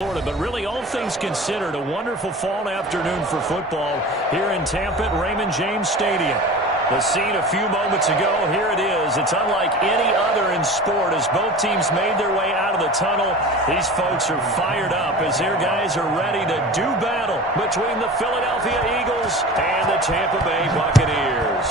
Florida, but really all things considered, a wonderful fall afternoon for football here in Tampa at Raymond James Stadium. The scene a few moments ago, here it is. It's unlike any other in sport as both teams made their way out of the tunnel. These folks are fired up as their guys are ready to do battle between the Philadelphia Eagles and the Tampa Bay Buccaneers.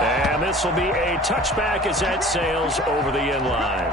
And this will be a touchback as that sails over the end line.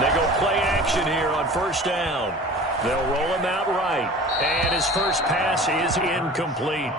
They go play action here on first down. They'll roll him out right. And his first pass is incomplete.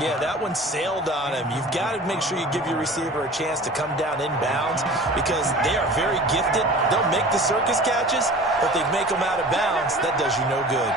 Yeah, that one sailed on him. You've got to make sure you give your receiver a chance to come down inbounds because they are very gifted. They'll make the circus catches, but if they make them out of bounds, that does you no good.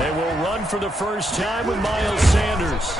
They will run for the first time with Miles Sanders.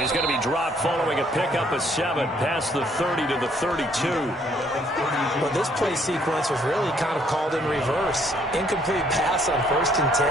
He's going to be dropped following a pickup of 7 past the 30 to the 32. Well, this play sequence was really kind of called in reverse. Incomplete pass on 1st and 10.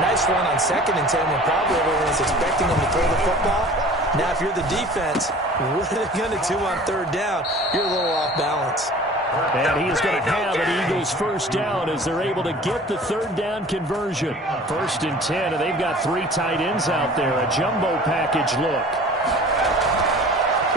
Nice run on 2nd and 10 when probably everyone was expecting him to throw the football. Now, if you're the defense, what are they going to do on 3rd down? You're a little off balance. And he's going to have an Eagles first down as they're able to get the 3rd down conversion. 1st and 10, and they've got 3 tight ends out there. A jumbo package look.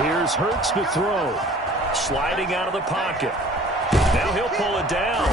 Here's Hurts to throw. Sliding out of the pocket. Now he'll pull it down.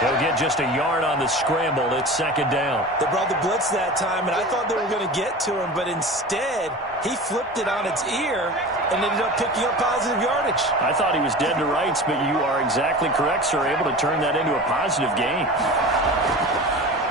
He'll get just a yard on the scramble. It's 2nd down. They brought the blitz that time, and I thought they were going to get to him, but instead he flipped it on its ear and ended up picking up positive yardage. I thought he was dead to rights, but you are exactly correct, sir. Able to turn that into a positive gain.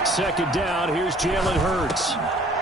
2nd down. Here's Jalen Hurts.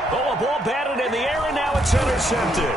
Oh, a ball batted in the air, and now it's intercepted.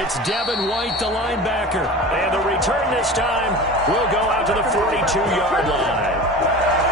It's Devin White, the linebacker. And the return this time will go out to the 42-yard line.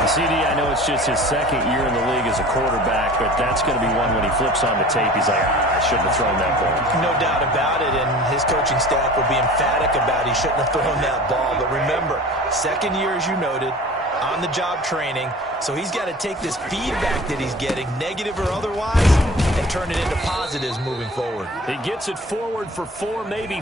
CD, I know it's just his 2nd year in the league as a quarterback, but that's going to be one when he flips on the tape. He's like, I shouldn't have thrown that ball. No doubt about it, and his coaching staff will be emphatic about he shouldn't have thrown that ball. But remember, 2nd year, as you noted, on-the-job training, so he's got to take this feedback that he's getting, negative or otherwise, and turn it into positives moving forward. He gets it forward for 4, maybe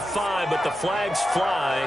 5, but the flags fly,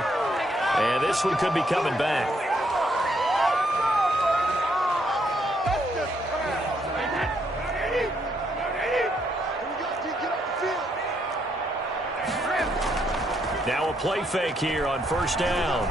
and this one could be coming back. Now a play fake here on 1st down.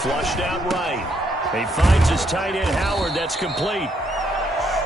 Flushed out right. He finds his tight end, Howard. That's complete.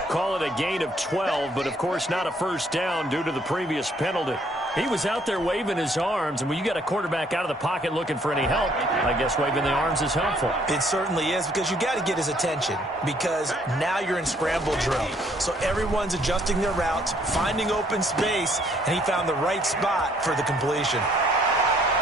Call it a gain of 12, but of course not a first down due to the previous penalty. He was out there waving his arms, and when you got a quarterback out of the pocket looking for any help, I guess waving the arms is helpful. It certainly is, because you got to get his attention, because now you're in scramble drill. So everyone's adjusting their routes, finding open space, and he found the right spot for the completion.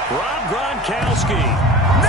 Rob Gronkowski,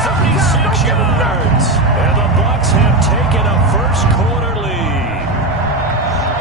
36 yards, and the Bucs have taken a first-quarter lead.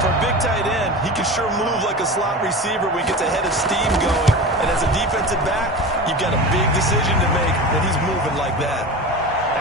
For a big tight end, he can sure move like a slot receiver when he gets a head of steam going. And as a defensive back, you've got a big decision to make when he's moving like that.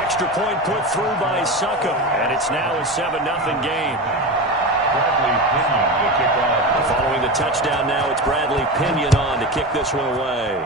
Extra point put through by Suckup, and it's now a 7-0 game. Bradley Pinion to kick off. Following the touchdown now, it's Bradley Pinion on to kick this one away.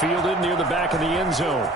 Fielded near the back of the end zone.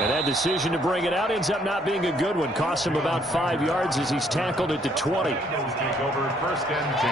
And that decision to bring it out ends up not being a good one. Costs him about 5 yards as he's tackled at the 20. Eagles take over 1st and 10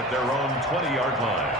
at their own 20-yard line.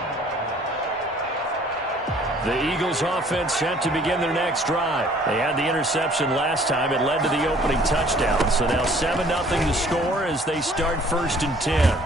The Eagles offense set to begin their next drive. They had the interception last time. It led to the opening touchdown. So now 7-0 to score as they start 1st and 10.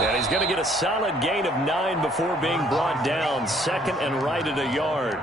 And he's going to get a solid gain of 9 before being brought down. 2nd and right at a yard.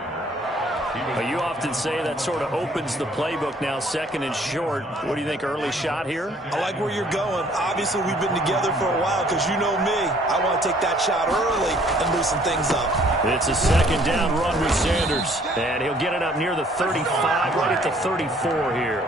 But you often say that sort of opens the playbook now, 2nd and short. What do you think, early shot here? I like where you're going. Obviously, we've been together for a while because you know me. I want to take that shot early and loosen things up. It's a 2nd down run with Sanders. And he'll get it up near the 35, right at the 34 here.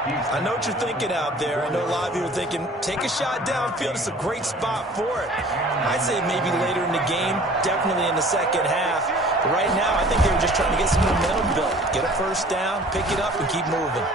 I know what you're thinking out there. I know a lot of you are thinking, take a shot downfield. It's a great spot for it. I'd say maybe later in the game, definitely in the second half. But right now, I think they were just trying to get some momentum built. Get a first down, pick it up, and keep moving.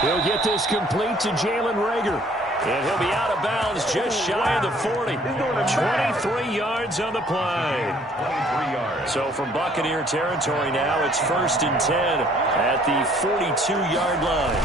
He'll get this complete to Jalen Reagor. And he'll be out of bounds just shy of the 40. 23 yards on the play. 23 yards. So from Buccaneer territory now, it's 1st and 10 at the 42-yard line.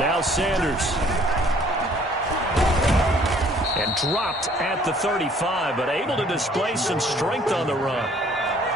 Now Sanders. And dropped at the 35, but able to display some strength on the run.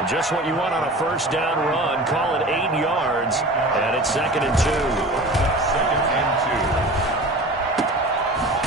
Just what you want on a first down run. Call it 8 yards, and it's 2nd and 2. 2nd and 2.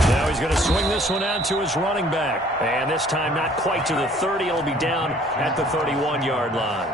Now he's going to swing this one out to his running back. And this time not quite to the 30. It'll be down at the 31-yard line.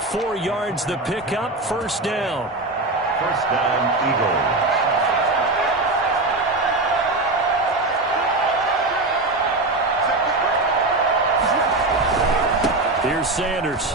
4 yards the pickup, first down. First down, Eagles. Here's Sanders.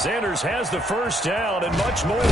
Sanders has the first down and much more.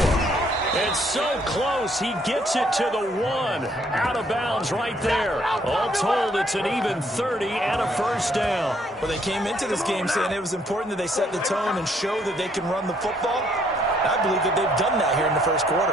And so close, he gets it to the 1. Out of bounds right there. All told, it's an even 30 and a first down. Well, they came into this game saying it was important that they set the tone and show that they can run the football. I believe that they've done that here in the first quarter.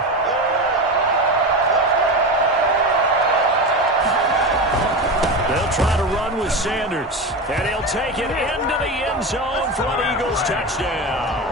They'll try to run with Sanders. And he'll take it into the end zone for an Eagles touchdown.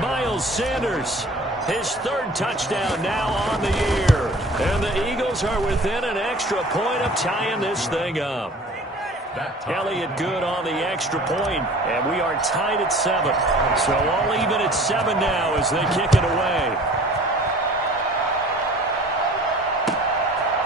Miles Sanders, his 3rd touchdown now on the year. And the Eagles are within an extra point of tying this thing up. Elliott good on the extra point, and we are tied at 7. So all even at 7 now as they kick it away.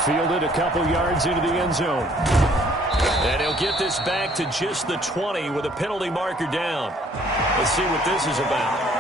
Fielded a couple yards into the end zone. And he'll get this back to just the 20 with a penalty marker down. Let's see what this is about.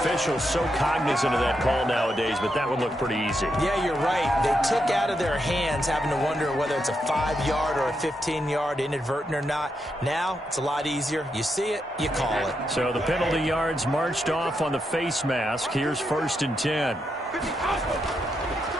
Officials so cognizant of that call nowadays, but that one looked pretty easy. Yeah, you're right. They took out of their hands having to wonder whether it's a 5-yard or a 15-yard, inadvertent or not. Now, it's a lot easier. You see it, you call it. So the penalty yards marched off on the face mask. Here's 1st and 10.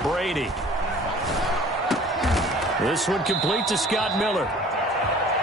Brady. This one complete to Scott Miller.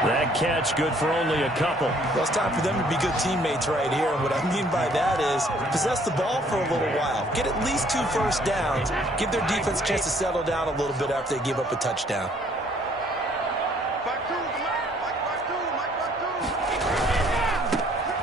That catch good for only a couple. Well, it's time for them to be good teammates right here. And what I mean by that is possess the ball for a little while. Get at least 2 first downs. Give their defense a chance to settle down a little bit after they give up a touchdown.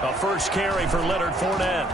A first carry for Leonard Fournette.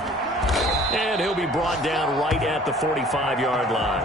And he'll be brought down right at the 45-yard line.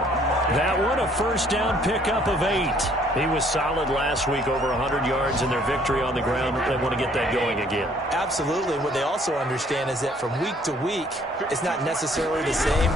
That one, a first down pickup of 8. He was solid last week, over 100 yards in their victory on the ground. They want to get that going again. Absolutely. What they also understand is that from week to week, it's not necessarily the same,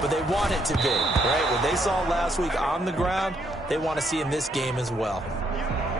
but they want it to be, right? What they saw last week on the ground, they want to see in this game as well.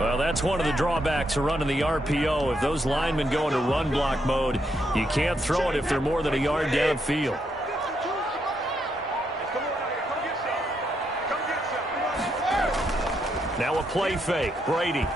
Well, that's one of the drawbacks of running the RPO. If those linemen go into run block mode, you can't throw it if they're more than a yard downfield. Now a play fake. Brady.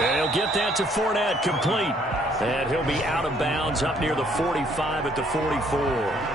And he'll get that to Fournette, complete. And he'll be out of bounds up near the 45 at the 44.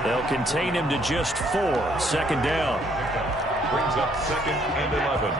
They'll contain him to just 4. 2nd down. Brings up 2nd and 11.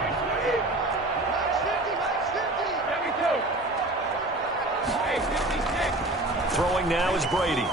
Throwing now is Brady.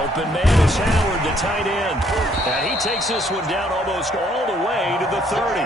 Open man is Howard, the tight end. And he takes this one down almost all the way to the 30.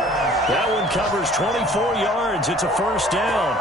That one covers 24 yards. It's a first down.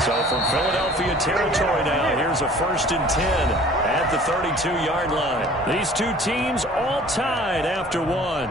So from Philadelphia territory now, here's a 1st and 10 at the 32-yard line. These two teams all tied after 1.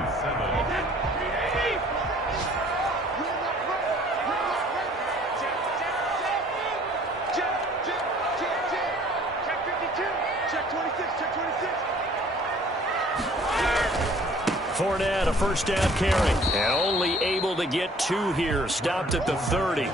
Fournette, a first down carry, and only able to get 2 here. Stopped at the 30.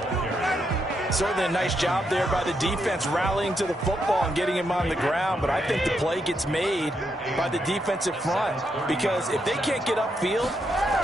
Certainly a nice job there by the defense rallying to the football and getting him on the ground, but I think the play gets made by the defensive front, because if they can't get upfield,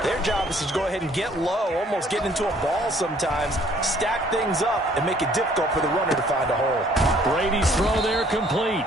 Their job is to go ahead and get low, almost get into a ball sometimes, stack things up, and make it difficult for the runner to find a hole. Brady's throw there complete.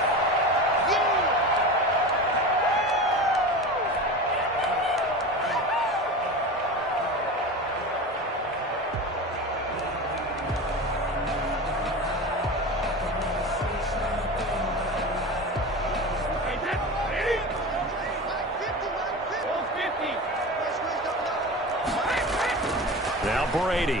Now Brady.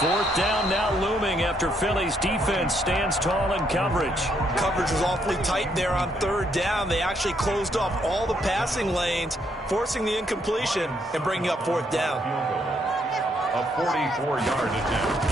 Fourth down now looming after Philly's defense stands tall in coverage. Coverage was awfully tight there on third down. They actually closed off all the passing lanes, forcing the incompletion and bringing up fourth down. A 44-yard attempt.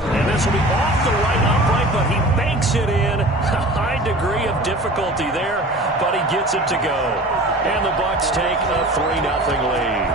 And this will be off the right upright, but he banks it in. A high degree of difficulty there, but he gets it to go. And the Bucs take a 3-0 lead.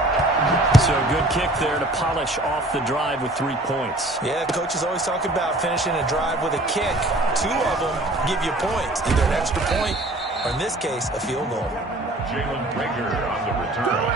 So good kick there to polish off the drive with 3 points. Yeah, coaches always talk about finishing a drive with a kick. 2 of them give you points, either an extra point or, in this case, a field goal. Jalen Rager on the return.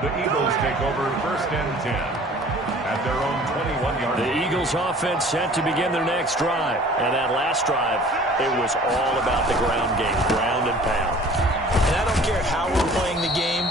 The Eagles take over first and 10 at their own 21-yard line. The Eagles offense set to begin their next drive. And that last drive, it was all about the ground game, ground and pound. And I don't care how we're playing the game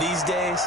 these days,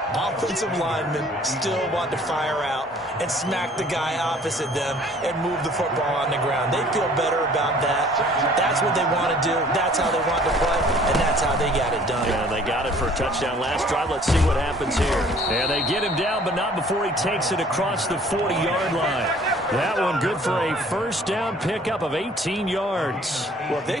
offensive linemen still want to fire out and smack the guy opposite them and move the football on the ground. They feel better about that. That's what they want to do. That's how they want to play, and that's how they got it done. Yeah, they got it for a touchdown last drive. Let's see what happens here. And they get him down, but not before he takes it across the 40-yard line. That one good for a first down pickup of 18 yards. Well, if they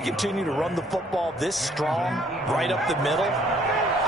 continue to run the football this strong, right up the middle,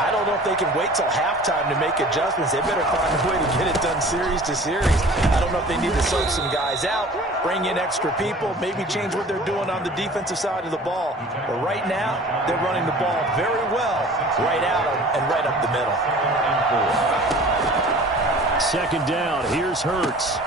I don't know if they can wait till halftime to make adjustments. They better find a way to get it done series to series. I don't know if they need to sub some guys out, bring in extra people, maybe change what they're doing on the defensive side of the ball. But right now, they're running the ball very well right at them and right up the middle. Second down, here's Hurts.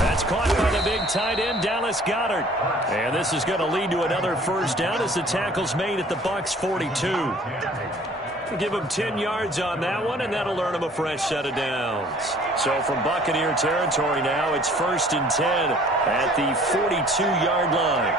That's caught by the big tight end, Dallas Goedert. And this is going to lead to another first down as the tackle's made at the Bucs 42. Give him 10 yards on that one, and that'll earn him a fresh set of downs. So from Buccaneer territory now, it's first and 10 at the 42-yard line.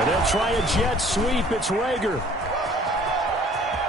And they'll try a jet sweep. It's Rager.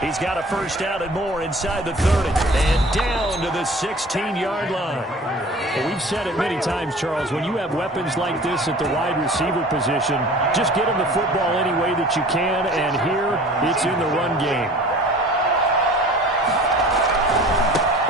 He's got a first down and more inside the 30. And down to the 16-yard line. Well, we've said it many times, Charles, when you have weapons like this at the wide receiver position, just get him the football any way that you can, and here it's in the run game.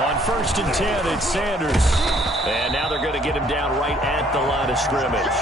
On first and 10, it's Sanders. And now they're going to get him down right at the line of scrimmage.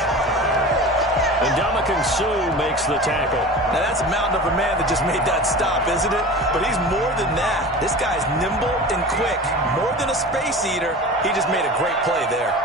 And Ndamukong Suh makes the tackle. Now, that's a mountain of a man that just made that stop, isn't it? But he's more than that. This guy's nimble and quick. More than a space eater, he just made a great play there.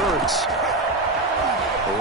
Hurts.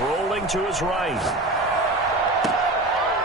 Rolling to his right.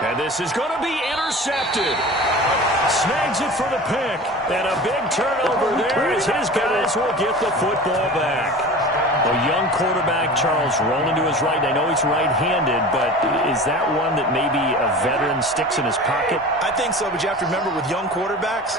And this is going to be intercepted. Snags it for the pick. And a big turnover there as his guys will get the football back. A young quarterback, Charles, rolling to his right. I know he's right-handed, but is that one that maybe a veteran sticks in his pocket? I think so, but you have to remember with young quarterbacks,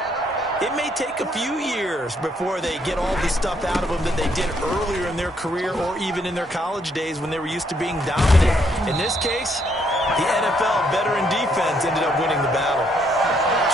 it may take a few years before they get all the stuff out of them that they did earlier in their career or even in their college days when they were used to being dominant. In this case, the NFL veteran defense ended up winning the battle.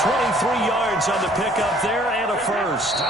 23 yards on the pickup there and a first.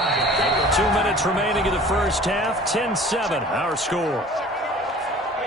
2 minutes remaining in the first half. 10-7, our score.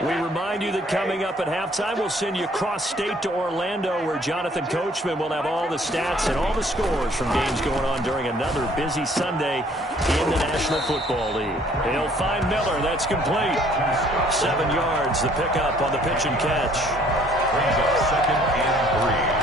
We remind you that coming up at halftime, we'll send you cross-state to Orlando, where Jonathan Coachman will have all the stats and all the scores from games going on during another busy Sunday in the National Football League. He'll find Miller. That's complete. 7 yards, the pickup on the pitch and catch. Brings up second and 3.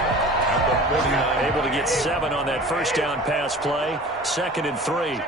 Able to get 7 on that first down pass play. 2nd and 3.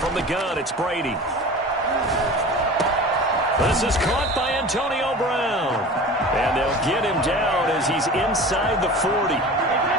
From the gun, it's Brady. This is caught by Antonio Brown. And they'll get him down as he's inside the 40.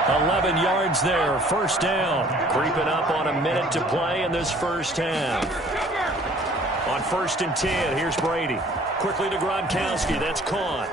11 yards there, first down. Creeping up on a minute to play in this first half. On 1st and 10, here's Brady. Quickly to Gronkowski, that's caught.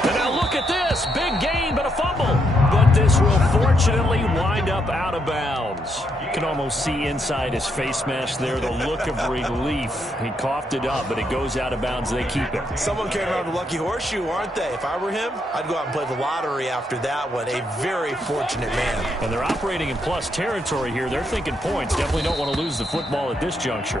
And now look at this, big gain but a fumble. But this will fortunately wind up out of bounds. You can almost see inside his face mask there the look of relief. He coughed it up, but it goes out of bounds. They keep it. Someone came around the lucky horseshoe, aren't they? If I were him, I'd go out and play the lottery after that one. A very fortunate man. And they're operating in plus territory here. They're thinking points. Definitely don't want to lose the football at this juncture.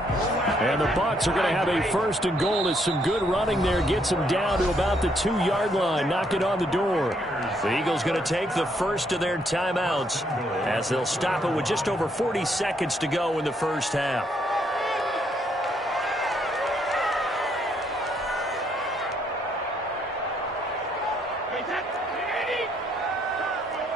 And the Bucs are going to have a 1st and goal as some good running there gets them down to about the 2-yard line. Knock it on the door. The Eagles going to take the first of their timeouts as they'll stop it with just over 40 seconds to go in the first half.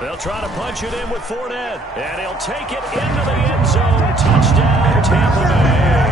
They'll try to punch it in with Fournette, and he'll take it into the end zone. Touchdown, Tampa Bay.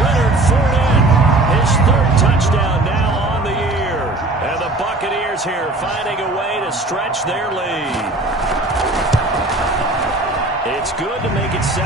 Leonard Fournette, his 3rd touchdown now on the year. And the Buccaneers here finding a way to stretch their lead. It's good to make it 17-7.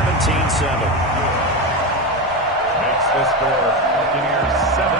Makes the score Buccaneers 17,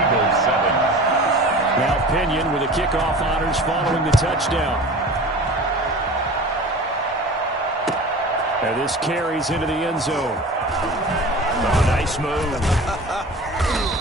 Eagles 7. Now Pinion with the kickoff honors following the touchdown. And this carries into the end zone. Oh, nice move.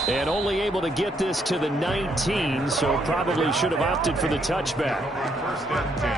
And only able to get this to the 19, so probably should have opted for the touchback. 1st and 10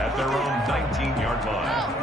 at their own 19-yard line.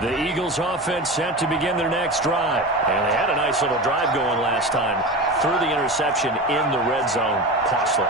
The Eagles offense set to begin their next drive. And they had a nice little drive going last time. Threw the interception in the red zone. Costly.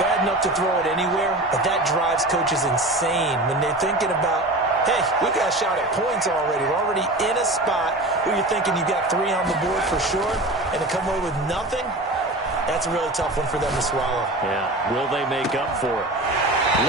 Bad enough to throw it anywhere, but that drives coaches insane when they're thinking about, hey, we got a shot at points already. We're already in a spot where you're thinking you got 3 on the board for sure, and to come away with nothing, that's a really tough one for them to swallow. Yeah, will they make up for it?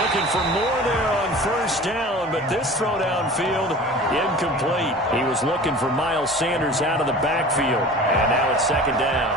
Looking for more there on 1st down, but this throw downfield, incomplete. He was looking for Miles Sanders out of the backfield, and now it's 2nd down.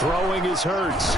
Throwing is Hurts.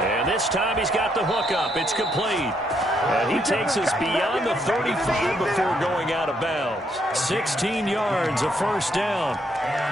And this time he's got the hook up. It's complete. And he takes us beyond the 35 before going out of bounds. 16 yards, a 1st down.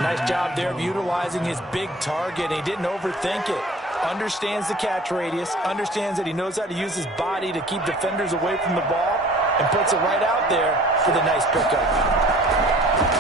Nice job there of utilizing his big target. He didn't overthink it. Understands the catch radius. Understands that he knows how to use his body to keep defenders away from the ball. And puts it right out there for the nice pickup.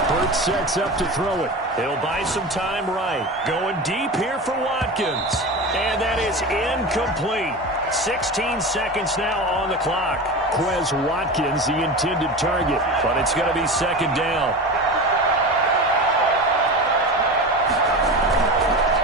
Hurts sets up to throw it. He'll buy some time right. Going deep here for Watkins. And that is incomplete. 16 seconds now on the clock. Quez Watkins, the intended target. But it's going to be 2nd down.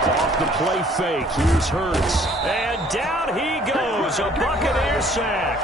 Off the play fake. Here's Hurts. And down he goes. A Buccaneer sack.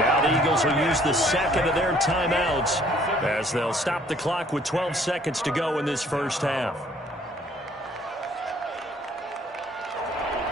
Now the Eagles will use the 2nd of their timeouts as they'll stop the clock with 12 seconds to go in this first half.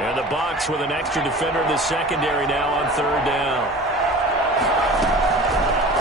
And the Bucs with an extra defender in the secondary now on 3rd down.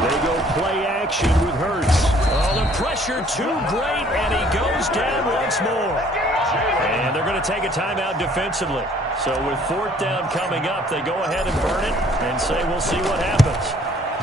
They go play action with Hurts. Oh, the pressure too great, and he goes down once more. And they're going to take a timeout defensively. So with 4th down coming up, they go ahead and burn it and say we'll see what happens.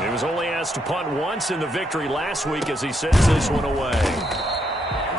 He was only asked to punt once in the victory last week as he sends this one away.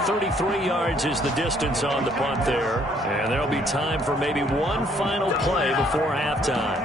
33 yards is the distance on the punt there. And there'll be time for maybe one final play before halftime.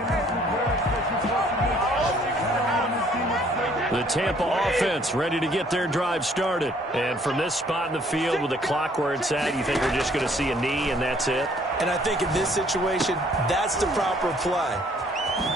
The Tampa offense ready to get their drive started. And from this spot in the field with the clock where it's at, you think we're just going to see a knee and that's it? And I think in this situation, that's the proper play.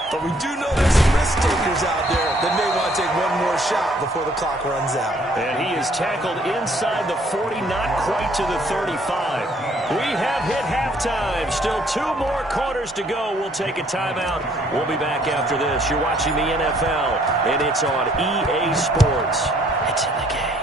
But we do know there's some risk takers out there that may want to take one more shot before the clock runs out. And he is tackled inside the 40, not quite to the 35. We have hit halftime. Still 2 more quarters to go. We'll take a timeout. We'll be back after this. You're watching the NFL, and it's on EA Sports. It's in the game.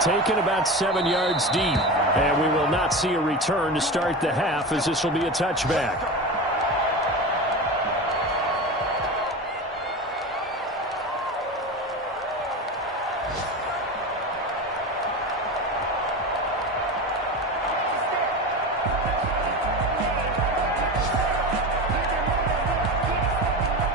taken about 7 yards deep. And we will not see a return to start the half, as this will be a touchback.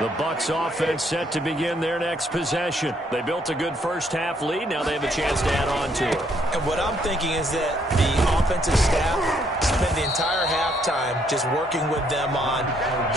The Bucs offense set to begin their next possession. They built a good first-half lead. Now they have a chance to add on to it. And what I'm thinking is that the offensive staff spend the entire halftime just working with them on,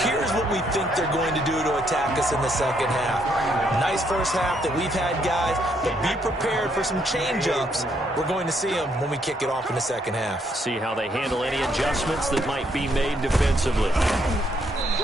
here's what we think they're going to do to attack us in the second half. Nice first half that we've had, guys, but be prepared for some change-ups. We're going to see them when we kick it off in the second half. See how they handle any adjustments that might be made defensively.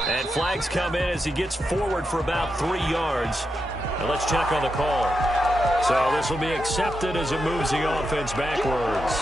And flags come in as he gets forward for about 3 yards. And let's check on the call. So this will be accepted as it moves the offense backwards.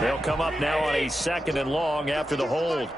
They'll come up now on a 2nd and long after the hold.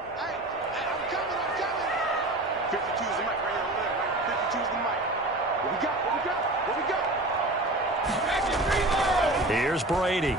Here's Brady.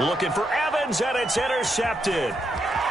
Looking for Evans, and it's intercepted.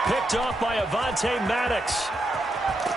Picked off by Avonte Maddox.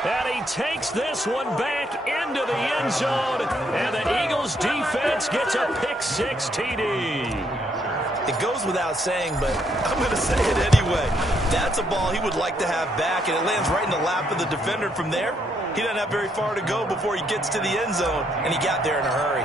And he takes this one back into the end zone. And the Eagles defense gets a pick-6 TD. It goes without saying, but I'm going to say it anyway. That's a ball he would like to have back, and it lands right in the lap of the defender from there. He doesn't have very far to go before he gets to the end zone, and he got there in a hurry.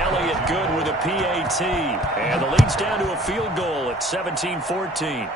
Elliott good with a PAT, and the lead's down to a field goal at 17-14.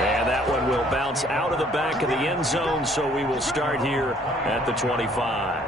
And that one will bounce out of the back of the end zone, so we will start here at the 25.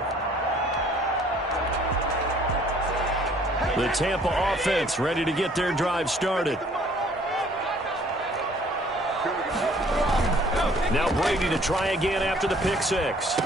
The Tampa offense ready to get their drive started. Now Brady to try again after the pick-6.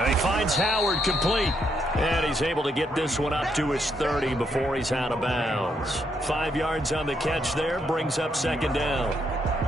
And he finds Howard complete. And he's able to get this one up to his 30 before he's out of bounds. 5 yards on the catch there, brings up 2nd down.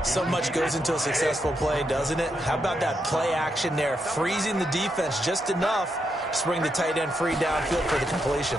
So much goes into a successful play, doesn't it? How about that play action there, freezing the defense just enough to bring the tight end free downfield for the completion.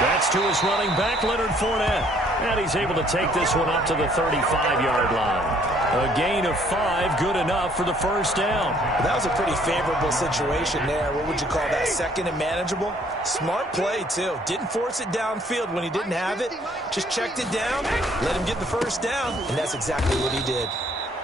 That's to his running back, Leonard Fournette. And he's able to take this one up to the 35-yard line. A gain of 5, good enough for the first down. That was a pretty favorable situation there. What would you call that, 2nd and manageable? Smart play, too. Didn't force it downfield when he didn't have it. Just checked it down, let him get the first down, and that's exactly what he did.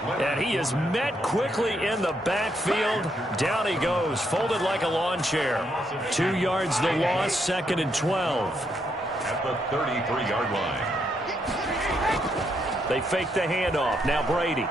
And he is met quickly in the backfield. Down he goes, folded like a lawn chair. 2 yards the loss, 2nd and 12. At the 33-yard line. They fake the handoff. Now Brady.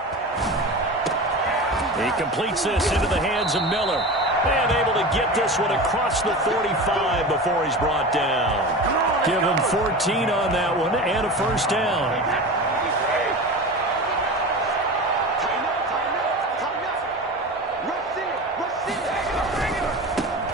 He completes this into the hands of Miller. And able to get this one across the 45 before he's brought down. Give him 14 on that one and a first down.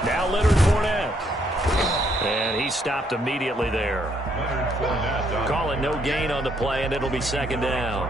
Now Leonard Fournette. And he stopped immediately there. Calling no gain on the play, and it'll be 2nd down.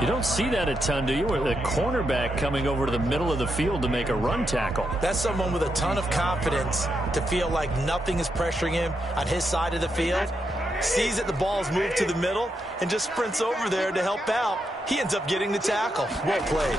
You don't see that a ton, do you? Where the cornerback coming over to the middle of the field to make a run tackle. That's someone with a ton of confidence to feel like nothing is pressuring him on his side of the field. Sees that the ball's moved to the middle and just sprints over there to help out. He ends up getting the tackle. Well played.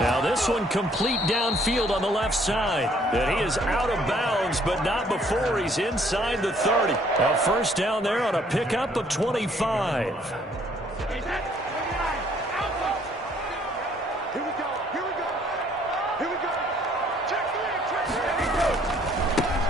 Now this one complete downfield on the left side. And he is out of bounds, but not before he's inside the 30. A first down there on a pickup of 25.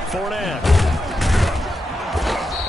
Fournette.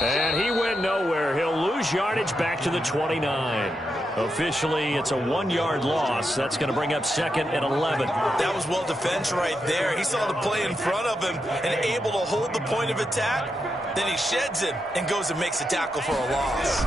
And he went nowhere. He'll lose yardage back to the 29. Officially, it's a 1-yard loss. That's going to bring up 2nd and 11. That was well defense right there. He saw the play in front of him and able to hold the point of attack. Then he sheds him and goes and makes a tackle for a loss.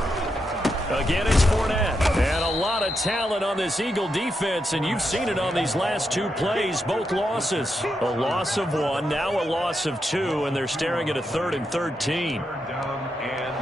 Again, it's Fournette. And a lot lot of talent on this Eagle defense, and you've seen it on these last two plays, both losses. A loss of 1, now a loss of 2, and they're staring at a 3rd and 13. Third down and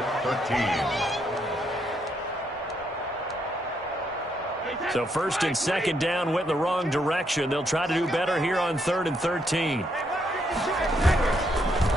13. So 1st and 2nd down went in the wrong direction. They'll try to do better here on 3rd and 13.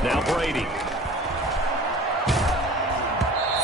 Now Brady.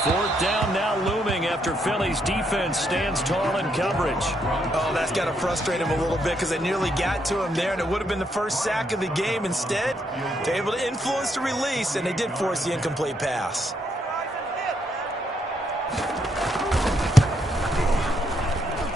4th down now looming after Philly's defense stands tall in coverage. Oh, that's got to frustrate him a little bit because they nearly got to him there, and it would have been the first sack of the game. Instead, they're able to influence the release, and they did force the incomplete pass.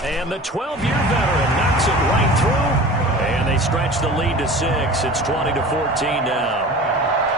And the 12-year veteran knocks it right through, and they stretch the lead to 6. It's 20-14 now.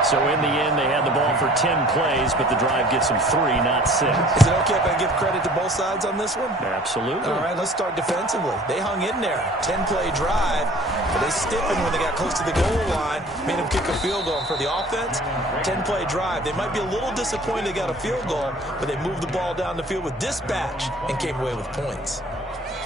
So in the end, they had the ball for 10 plays, but the drive gets them 3, not 6. Is it okay if I give credit to both sides on this one? Absolutely. All right, let's start defensively. They hung in there. 10-play drive, but they stiffened when they got close to the goal line, made them kick a field goal. And for the offense, 10-play drive. They might be a little disappointed they got a field goal, but they moved the ball down the field with dispatch and came away with points.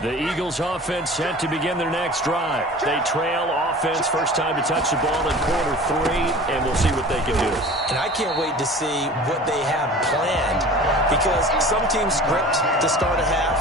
The Eagles offense set to begin their next drive. They trail offense, first time to touch the ball in quarter 3, and we'll see what they can do. And I can't wait to see what they have planned, because some teams script to start a half.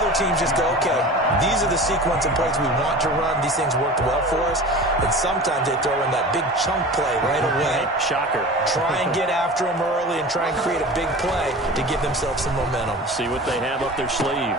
Other teams just go, okay, these are the sequence of plays we want to run. These things worked well for us. And sometimes they throw in that big chunk play right away. Shocker. Try and get after them early and try and create a big play to give themselves some momentum. See what they have up their sleeve.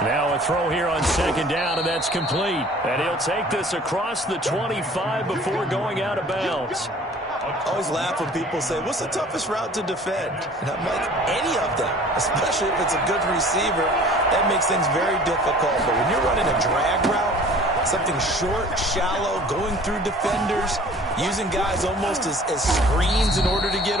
Now a throw here on 2nd down, and that's complete. And he'll take this across the 25 before going out of bounds. I always laugh when people say, what's the toughest route to defend? And I'm like, any of them, especially if it's a good receiver. That makes things very difficult. But when you're running a drag route, something short, shallow, going through defenders, using guys almost as screens in order to get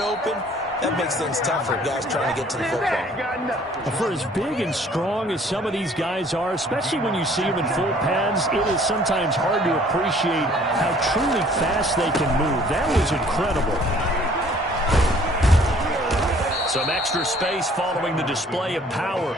open, that makes things tough for guys trying to get to the football. For as big and strong as some of these guys are, especially when you see them in full pads, it is sometimes hard to appreciate how truly fast they can move. That was incredible. Some extra space following the display of power.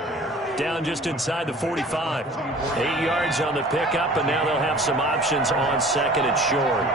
Down just inside the 45. 8 yards on the pickup, and now they'll have some options on 2nd and short.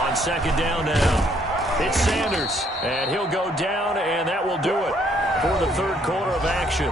On 2nd down now. It's Sanders, and he'll go down, and that will do it for the 3rd quarter of action.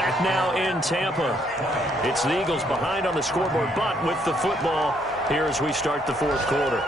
Back now in Tampa. It's the Eagles behind on the scoreboard, but with the football here as we start the 4th quarter.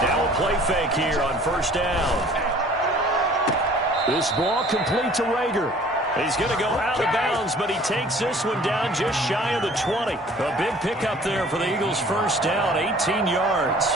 Now a play fake here on 1st down. This ball complete to Rager. He's going to go out of bounds, but he takes this one down just shy of the 20. A big pickup there for the Eagles' 1st down, 18 yards.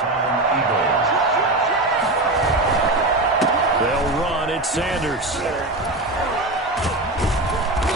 They'll run. It's Sanders.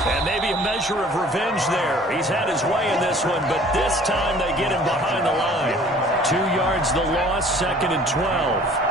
And maybe a measure of revenge there. He's had his way in this one, but this time they get him behind the line. 2 yards the loss, 2nd and 12.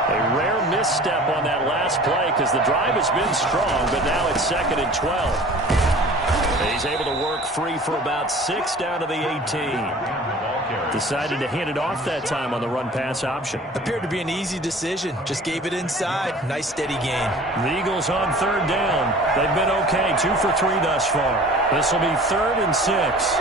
A rare misstep on that last play because the drive has been strong, but now it's 2nd and 12. He's able to work free for about 6 down to the 18. Decided to hand it off that time on the run-pass option. Appeared to be an easy decision. Just gave it inside. Nice steady gain. The Eagles on 3rd down. They've been okay, 2 for 3 thus far. This will be 3rd and 6.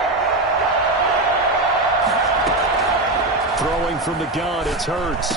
Throwing from the gun, it's Hurts.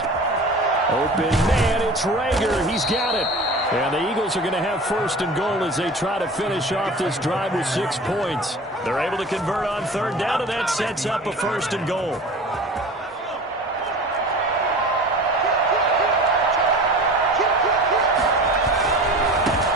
Open man, it's Rager. He's got it. And the Eagles are going to have 1st and goal as they try to finish off this drive with 6 points. They're able to convert on 3rd down, and that sets up a 1st and goal.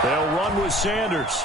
They'll run with Sanders.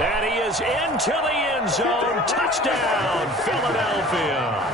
And he is into the end zone. Touchdown, Philadelphia.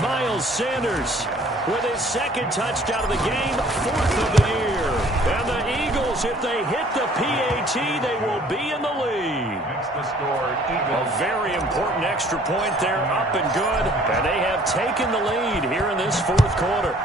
Miles Sanders with his 2nd touchdown of the game, 4th of the year. And the Eagles, if they hit the PAT, they will be in the lead. A very important extra point there, up and good. And they have taken the lead here in this 4th quarter.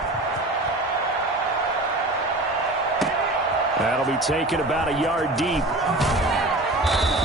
That'll be taken about a yard deep.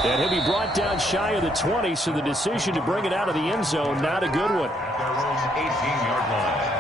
And he'll be brought down shy of the 20, so the decision to bring it out of the end zone, not a good one. Their own 18-yard line.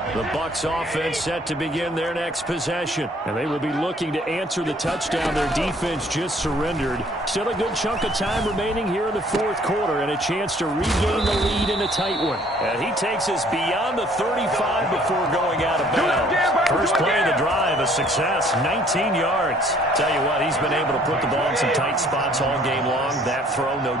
The Bucs offense set to begin their next possession. And they will be looking to answer the touchdown their defense just surrendered. Still a good chunk of time remaining here in the fourth quarter and a chance to regain the lead in a tight one. And he takes us beyond the 35 before going out of bounds. First play of the drive, a success, 19 yards. Tell you what, he's been able to put the ball in some tight spots all game long. That throw, no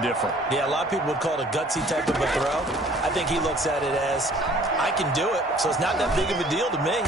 different. Yeah, a lot of people would call it a gutsy type of a throw. I think he looks at it as, I can do it, so it's not that big of a deal to me.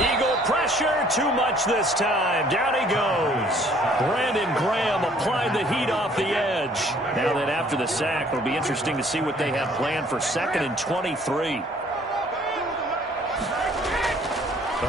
Eagle pressure, too much this time. Down he goes. Brandon Graham applied the heat off the edge. Now that after the sack, it'll be interesting to see what they have planned for 2nd and 23.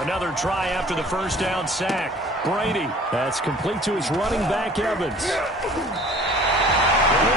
Another try after the first down sack. Brady, that's complete to his running back, Evans. They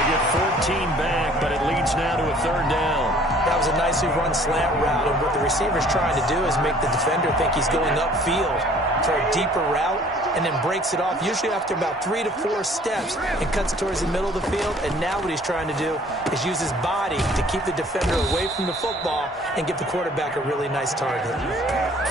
get 14 back, but it leads now to a 3rd down. That was a nicely run slant route, and what the receiver's trying to do is make the defender think he's going upfield for a deeper route, and then breaks it off, usually after about 3 to 4 steps, and cuts towards the middle of the field. And now what he's trying to do is use his body to keep the defender away from the football and give the quarterback a really nice target.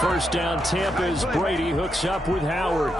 First down, Tampa as Brady hooks up with Howard.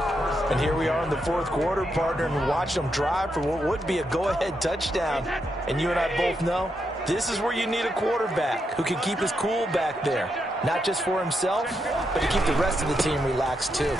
And here we are in the fourth quarter, partner, and watch them drive for what would be a go-ahead touchdown. And you and I both know this is where you need a quarterback who can keep his cool back there. Not just for himself, but to keep the rest of the team relaxed too.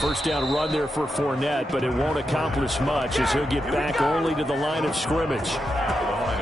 First down run there for Fournette, but it won't accomplish much as he'll get back only to the line of scrimmage.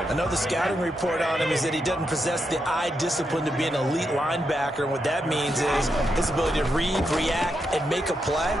Another scouting report on him is that he doesn't possess the eye discipline to be an elite linebacker. And what that means is his ability to read, react, and make a play.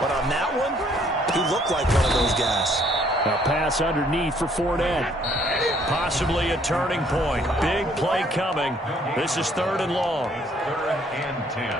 But on that one, he looked like one of those guys. A pass underneath for Fournette. Possibly a turning point. Big play coming. This is 3rd and long. 3rd and 10.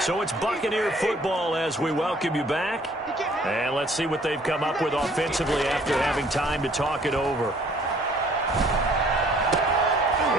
So it's Buccaneer football as we welcome you back. And let's see what they've come up with offensively after having time to talk it over.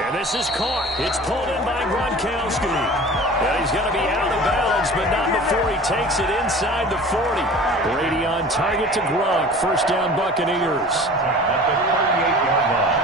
And this is caught. It's pulled in by Gronkowski. And he's going to be out of bounds, but not before he takes it inside the 40. Brady on target to Gronk. First down, Buccaneers. At the 38-yard line.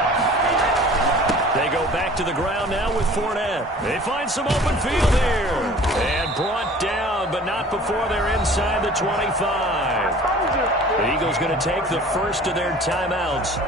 They go back to the ground now with Fournette. They find some open field here. And brought down, but not before they're inside the 25. The Eagles going to take the first of their timeouts.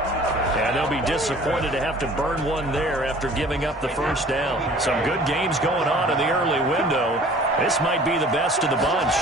And they'll be disappointed to have to burn one there after giving up the first down. Some good games going on in the early window. This might be the best of the bunch.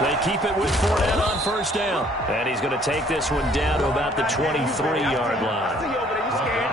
They keep it with Fournette on first down. And he's going to take this one down to about the 23-yard line.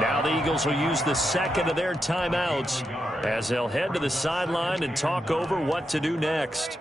Now the Eagles will use the second of their timeouts as they'll head to the sideline and talk over what to do next.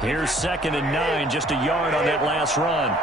Here's 2nd and 9, just a yard on that last run.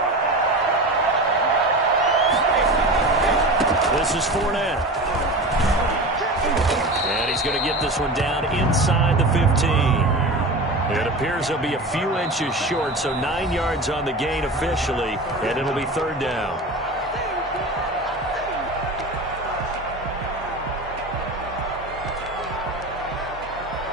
This is Fournette. And he's going to get this one down inside the 15. It appears he'll be a few inches short, so 9 yards on the gain officially, and it'll be 3rd down.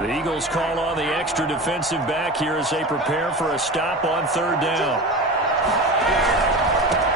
The Eagles call on the extra defensive back here as they prepare for a stop on 3rd down.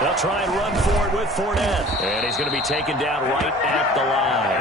They'll try and run for it with Fournette. And he's going to be taken down right at the line.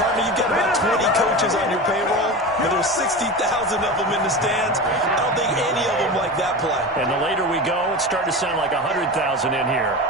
Partner, you've got about 20 coaches on your payroll, but there's 60,000 of them in the stands. I don't think any of them like that play. And the later we go, it's starting to sound like 100,000 in here.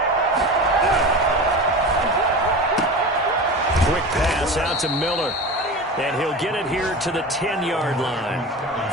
Quick pass out to Miller. And he'll get it here to the 10-yard line.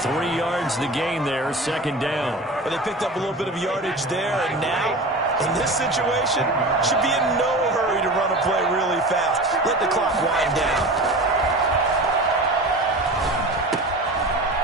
3 yards the gain there, 2nd down. But they picked up a little bit of yardage there, and now, in this situation, should be in no hurry to run a play really fast. Let the clock wind down.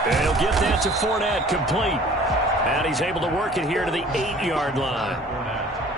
And he'll get that to Fournette, complete. And he's able to work it here to the 8-yard line.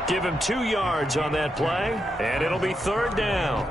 Give him 2 yards on that play, and it'll be 3rd down.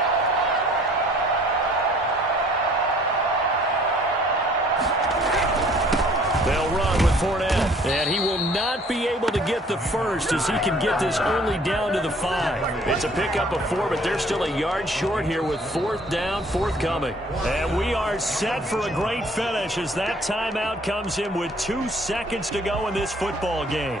Fournette. And he will not be able to get the first as he can get this only down to the 5. It's a pickup of 4, but they're still a yard short here with 4th down, forthcoming. And we are set for a great finish as that timeout comes in with 2 seconds to go in this football game.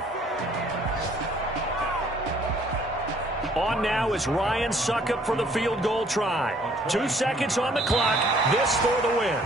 On now is Ryan Suckup for the field goal try. 2 seconds on the clock. This for the win.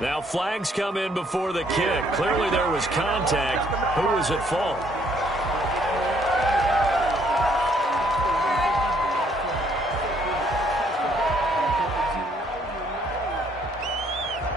Now flags come in before the kick. Clearly there was contact. Who was at fault?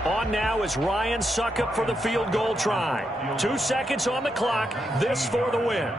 On now is Ryan Suckup for the field goal try. 2 seconds on the clock. This for the win.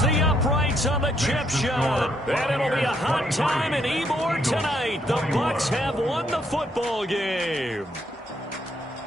The uprights on the chip shot. And it'll be a hot time in Ybor tonight. The Bucs have won the football game.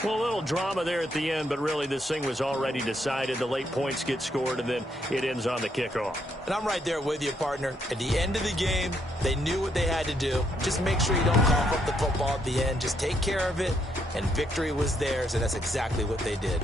Well, a little drama there at the end, but really this thing was already decided. The late points get scored, and then it ends on the kickoff. And I'm right there with you, partner. At the end of the game, they knew what they had to do. Just make sure you don't cough up the football at the end. Just take care of it, and victory was theirs, and that's exactly what they did.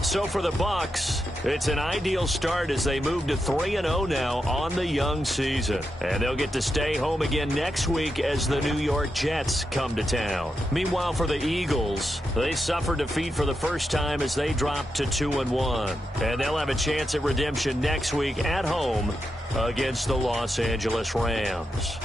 So for the Bucs, it's an ideal start as they move to 3-0 now on the young season. And they'll get to stay home again next week as the New York Jets come to town. Meanwhile, for the Eagles, they suffered defeat for the first time as they dropped to 2-1. And they'll have a chance at redemption next week at home against the Los Angeles Rams.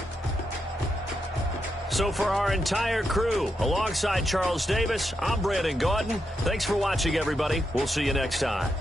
So for our entire crew, alongside Charles Davis, I'm Brandon Gaudin. Thanks for watching, everybody. We'll see you next time.